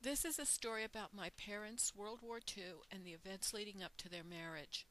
This is a story about my parents, World War II, and the events leading up to their marriage.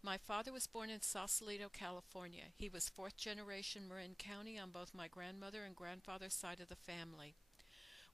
My father was born in Sausalito, California. He was fourth generation Marin County on both my grandmother and grandfather's side of the family.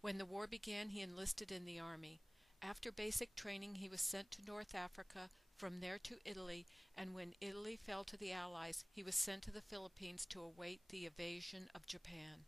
When the war began, he enlisted in the army. After basic training, he was sent to North Africa, from there to Italy, and when Italy fell to the Allies, he was sent to the Philippines to await the invasion of Japan.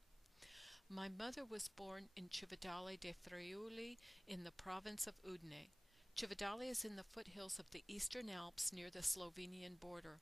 My mother was born in Cividale de Friuli in the province of Udine. Cividale is in the foothills of the Eastern Alps near the Slovenian border.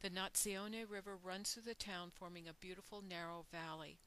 The Nazione River runs through the town, forming a beautiful narrow valley.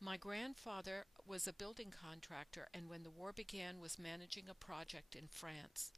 My grandfather was a building contractor and when the war began was managing a project in France.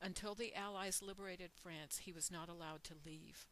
Until the Allies liberated France, he was not allowed to leave.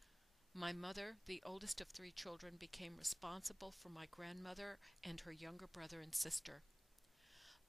My mother, the oldest of three children, became responsible for my grandmother and her younger brother and sister.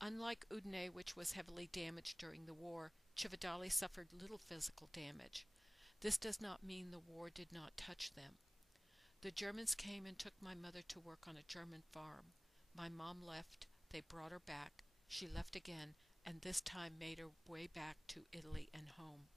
Unlike Udine, which was heavily damaged during the war, Cividale suffered little physical damage. This does not mean the war did not touch them. The Germans came and took my mother to work on a German farm. My mom left, they brought her back, she left again, and this time made her way back to Italy and home.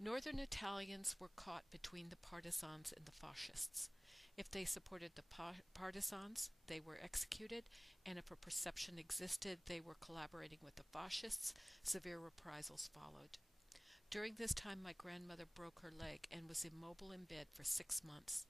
Northern Italians were caught between the partisans and the fascists. If they supported the partisans, they were executed, and if a perception existed they were collaborating with the fascists, severe reprisals followed. During this time my grandmother broke her leg and was immobile in bed for 6 months.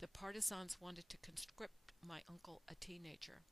The partisans wanted to conscript my uncle, a teenager.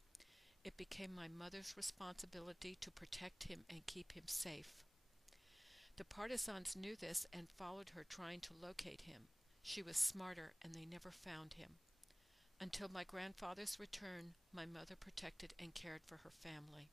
It became my mother's responsibility to protect him and keep him safe. The partisans knew this and followed her, trying to locate him. She was smarter, and they never found him. Until my grandfather's return, my mother protected and cared for her family.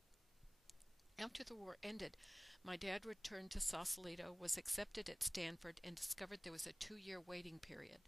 After the war ended, my dad returned to Sausalito, was accepted at Stanford, and discovered there was a 2-year waiting period.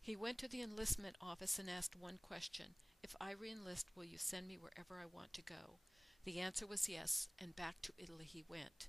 He went to the enlistment office and asked one question: "If I re-enlist, will you send me wherever I want to go?" The answer was yes, and back to Italy he went.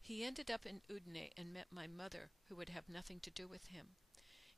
He ended up in Udine and met my mother, who would have nothing to do with him.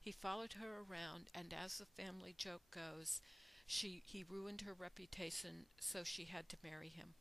He followed her around, and as the family joke goes, he ruined her reputation, so she had to marry him.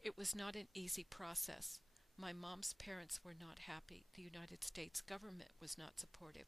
It was not an easy process. My mom's parents were not happy. The United States government was not supportive.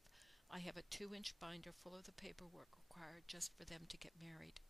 I have a 2-inch binder full of the paperwork required just for them to get married.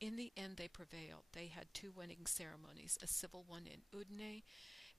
In the end they prevailed. They had 2 wedding ceremonies, a civil one in Udine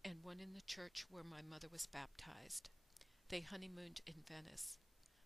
and one in the church where my mother was baptized. They honeymooned in Venice.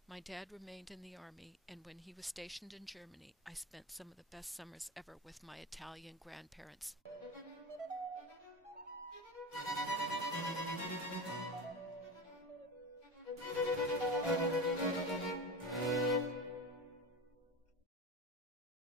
My dad remained in the army, and when he was stationed in Germany, I spent some of the best summers ever with my Italian grandparents.